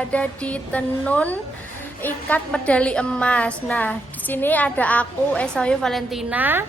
berada di tenun ikat medali emas. Nah, di sini ada aku Esayu Valentina,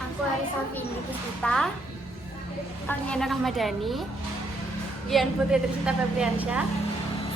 Aku Arisa Vindi Puspita, Agniana Rahmadani, Ian Putri Trisita Febriansyah.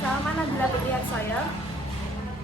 Salma Nabila Putri Arsoyo.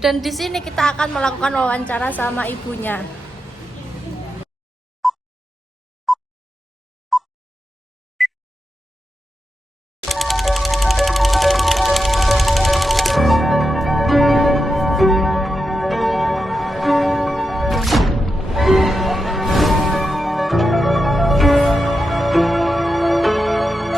Dan di sini kita akan melakukan wawancara sama ibunya.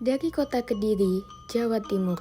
Dari kota Kediri, Jawa Timur,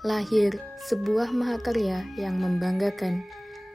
lahir sebuah mahakarya yang membanggakan,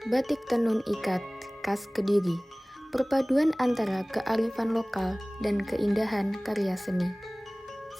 batik tenun ikat khas Kediri, perpaduan antara kearifan lokal dan keindahan karya seni.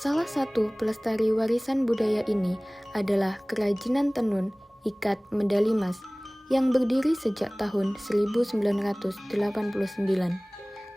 Salah satu pelestari warisan budaya ini adalah Kerajinan Tenun Ikat Medali Mas yang berdiri sejak tahun 1989,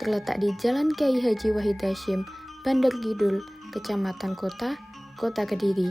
terletak di Jalan Kiai Haji Wahid Hasyim, Bandar Kidul, Kecamatan Kota, Kota Kediri.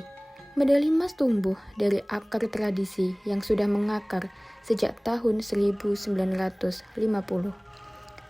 Medali emas tumbuh dari akar tradisi yang sudah mengakar sejak tahun 1950.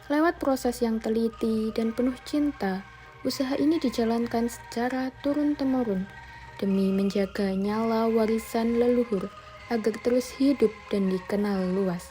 Lewat proses yang teliti dan penuh cinta, usaha ini dijalankan secara turun-temurun demi menjaga nyala warisan leluhur agar terus hidup dan dikenal luas.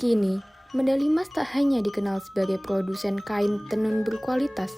Kini, medali emas tak hanya dikenal sebagai produsen kain tenun berkualitas,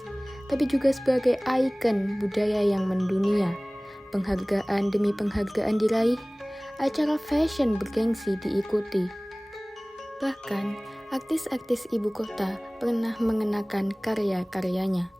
tapi juga sebagai ikon budaya yang mendunia. Penghargaan demi penghargaan diraih, acara fashion bergengsi diikuti. Bahkan, artis-artis ibu kota pernah mengenakan karya-karyanya.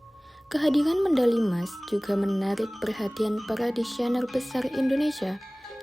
Kehadiran medali emas juga menarik perhatian para desainer besar Indonesia,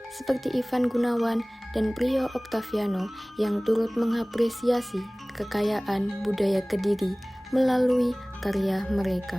seperti Ivan Gunawan dan Priyo Octaviano yang turut mengapresiasi kekayaan budaya Kediri melalui karya mereka.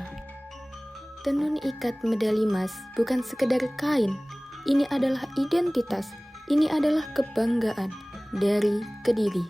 Tenun ikat medali emas bukan sekedar kain, ini adalah identitas, ini adalah kebanggaan dari Kediri.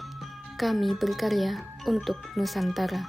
Kami berkarya untuk Nusantara.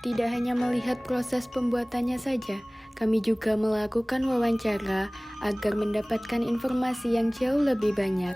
Tidak hanya melihat proses pembuatannya saja, kami juga melakukan wawancara agar mendapatkan informasi yang jauh lebih banyak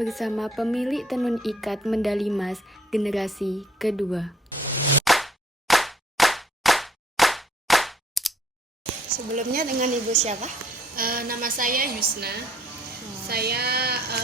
bersama pemilik tenun ikat medali emas generasi kedua. Sebelumnya dengan Ibu siapa? Nama saya Yusna. Saya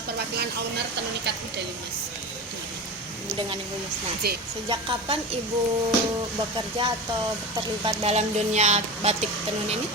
perwakilan owner tenun ikat medali emas. Dengan Ibu Yusna. J. Sejak kapan Ibu bekerja atau terlibat dalam dunia batik tenun ini?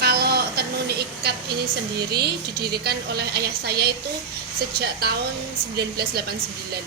Kalau tenun ikat ini sendiri didirikan oleh ayah saya itu sejak tahun 1989.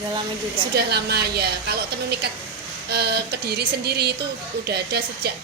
Udah lama juga. Sudah lama ya. Kalau tenun ikat Kediri sendiri itu udah ada sejak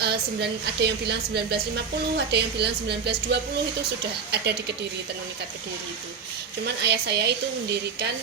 ada yang bilang 1950, ada yang bilang 1920 itu sudah ada di Kediri, tenun ikat Kediri itu. Cuman ayah saya itu mendirikan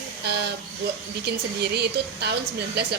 bikin sendiri itu tahun 1989.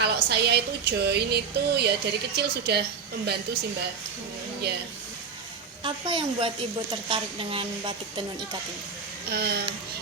Kalau saya itu join itu ya dari kecil sudah membantu sih Mbak. Ya. Apa yang buat Ibu tertarik dengan batik tenun ikat ini?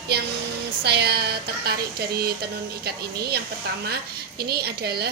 Yang saya tertarik dari tenun ikat ini, yang pertama ini adalah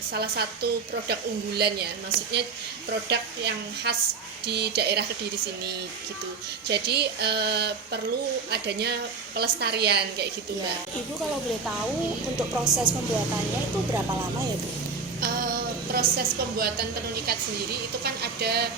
salah satu produk unggulan ya, maksudnya produk yang khas di daerah Kediri sini gitu. Jadi perlu adanya pelestarian kayak gitu Ya. Mbak. Ibu kalau boleh tahu untuk proses pembuatannya itu berapa lama ya Bu? Proses pembuatan tenun ikat sendiri itu kan ada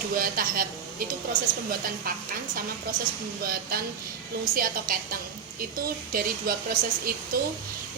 dua tahap. Itu proses pembuatan pakan sama proses pembuatan lungsi atau keteng. Itu dari dua proses itu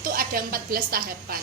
ada 14 tahapan.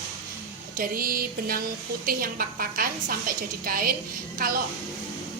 Dari benang putih yang pak-pakan sampai jadi kain, kalau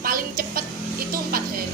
paling cepat itu 4 hari.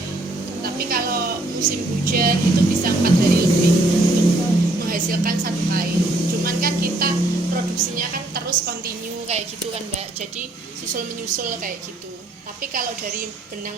Tapi kalau musim hujan itu bisa 4 hari lebih untuk menghasilkan satu kain. Cuman kan kita produksinya kan terus continue kayak gitu kan Mbak. Jadi susul menyusul kayak gitu. Tapi kalau dari benang,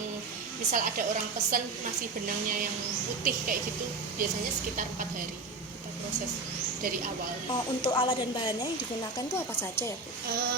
misal ada orang pesan masih benangnya yang putih kayak gitu, biasanya sekitar 4 hari kita proses dari awal. Untuk alat dan bahannya yang digunakan tuh apa saja ya Bu?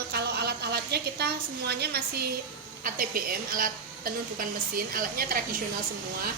Kalau alat-alatnya kita semuanya masih ATBM, alat tenun bukan mesin, alatnya tradisional semua.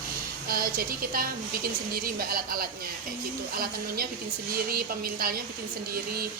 Jadi kita bikin sendiri Mbak alat-alatnya kayak gitu. Alat tenunnya bikin sendiri, pemintalnya bikin sendiri.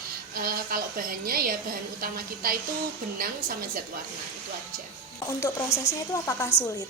Kalau bahannya ya bahan utama kita itu benang sama zat warna, itu aja. Untuk prosesnya itu apakah sulit?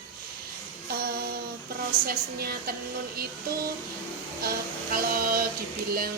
Prosesnya tenun itu kalau dibilang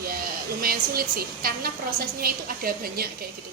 ya lumayan sulit sih, karena prosesnya itu ada banyak kayak gitu.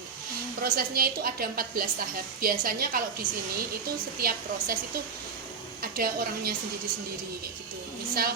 Prosesnya itu ada 14 tahap. Biasanya kalau di sini itu setiap proses itu ada orangnya sendiri-sendiri kayak gitu. Misal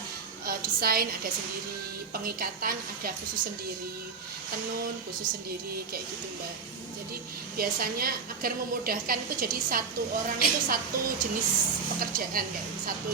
desain ada sendiri, pengikatan ada khusus sendiri, tenun khusus sendiri kayak gitu Mbak. Jadi biasanya agar memudahkan itu jadi satu orang itu satu jenis pekerjaan kayak satu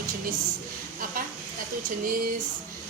jenis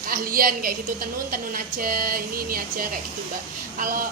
keahlian kayak gitu, tenun aja, ini aja kayak gitu Mbak. Kalau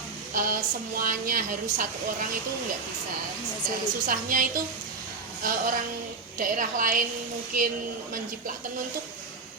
semuanya harus satu orang itu nggak bisa. Susahnya itu orang daerah lain mungkin menjiplak tenun tuh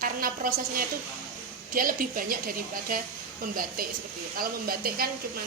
karena prosesnya itu dia lebih banyak daripada membatik seperti itu. Kalau membatik kan cuman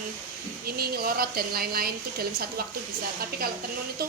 ini ngelorot dan lain-lain itu dalam satu waktu bisa. Tapi kalau tenun itu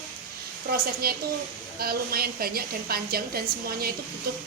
prosesnya itu lumayan banyak dan panjang dan semuanya itu butuh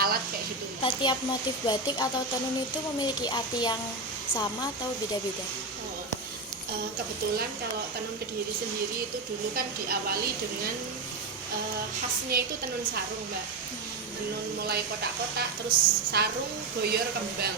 alat kayak gitu. Setiap motif batik atau tenun itu memiliki arti yang sama atau beda-beda? Kebetulan kalau tenun Kediri sendiri itu dulu kan diawali dengan khasnya itu tenun sarung Mbak. Tenun mulai kotak-kotak terus sarung, boyor, kembang.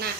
Nah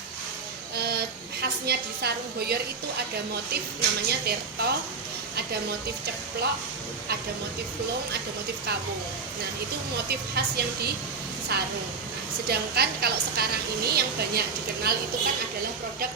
khasnya di sarung boyor itu ada motif namanya terto, ada motif ceplok, ada motif long, ada motif kabung. Nah itu motif khas yang di sarung. Nah, sedangkan kalau sekarang ini yang banyak dikenal itu kan adalah produk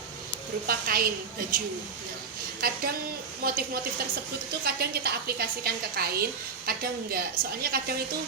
berupa kain baju. Nah, kadang motif-motif tersebut itu kadang kita aplikasikan ke kain, kadang enggak. Soalnya kadang itu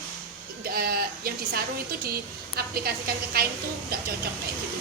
enggak, yang di sarung itu diaplikasikan ke kain itu enggak cocok kayak gitu.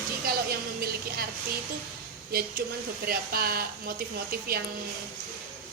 Jadi kalau yang memiliki arti itu ya cuman beberapa motif-motif yang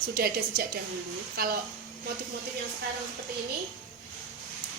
sudah ada sejak dahulu. Kalau motif-motif yang sekarang seperti ini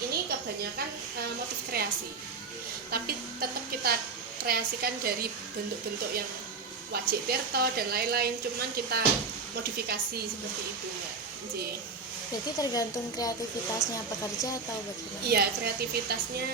kebanyakan motif kreasi, tapi tetap kita kreasikan dari bentuk-bentuk yang wajik terto dan lain-lain, cuman kita modifikasi seperti itu Mbak. Berarti tergantung kreativitasnya pekerja atau bagaimana? Iya, kreativitasnya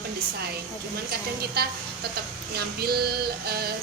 pendesain. Cuman kadang kita tetap ngambil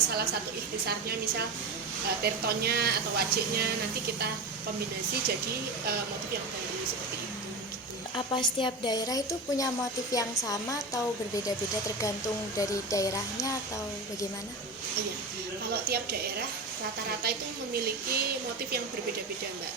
salah satu ikhtisarnya, misal tertonya atau wajiknya, nanti kita kombinasi jadi motif yang baru seperti itu. Apa setiap daerah itu punya motif yang sama atau berbeda-beda tergantung dari daerahnya atau bagaimana? Iya, kalau tiap daerah rata-rata itu memiliki motif yang berbeda-beda Mbak.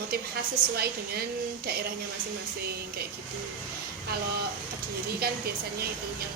Motif khas sesuai dengan daerahnya masing-masing kayak gitu. Kalau Kediri kan biasanya itu yang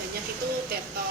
banyak itu terto,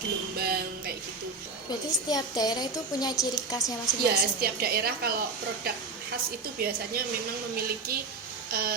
gelombang kayak gitu. Berarti setiap daerah itu punya ciri khasnya masing-masing? Ya, setiap daerah kalau produk khas itu biasanya memang memiliki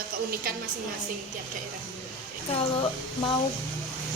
keunikan masing-masing tiap daerah. Kalau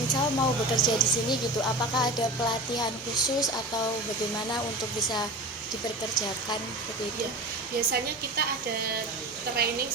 misal mau bekerja di sini gitu, apakah ada pelatihan khusus atau bagaimana untuk bisa diperkerjakan seperti itu? Ya, biasanya kita ada training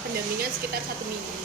pendampingan sekitar 1 minggu.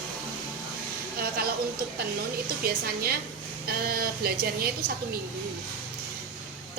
Kalau untuk tenun itu biasanya belajarnya itu 1 minggu.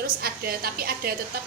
Terus tetap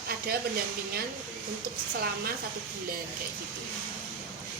ada pendampingan untuk selama 1 bulan kayak gitu.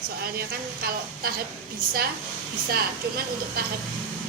Soalnya kan kalau tahap bisa, cuman untuk tahap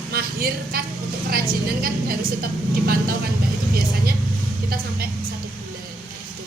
mahir kan, untuk kerajinan kan harus tetap dipantau kan Mbak. Itu biasanya kita sampai 1 bulan gitu.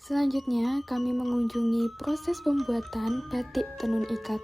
Selanjutnya kami mengunjungi proses pembuatan batik tenun ikat.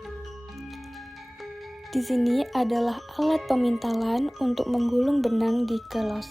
Di sini adalah alat pemintalan untuk menggulung benang di gelos.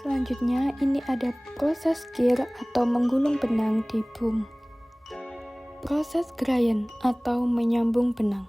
Selanjutnya ini ada proses gir atau menggulung benang di boom. Proses grayen atau menyambung benang.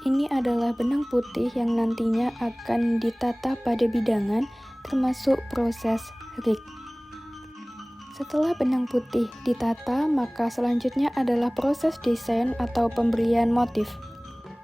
Ini adalah benang putih yang nantinya akan ditata pada bidangan, termasuk proses rig. Setelah benang putih ditata, maka selanjutnya adalah proses desain atau pemberian motif.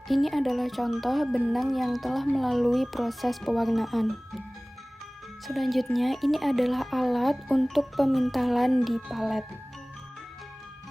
Ini adalah contoh benang yang telah melalui proses pewarnaan. Selanjutnya, ini adalah alat untuk pemintalan di palet.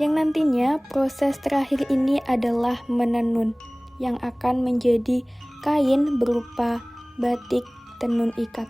Yang nantinya proses terakhir ini adalah menenun, yang akan menjadi kain berupa batik tenun ikat.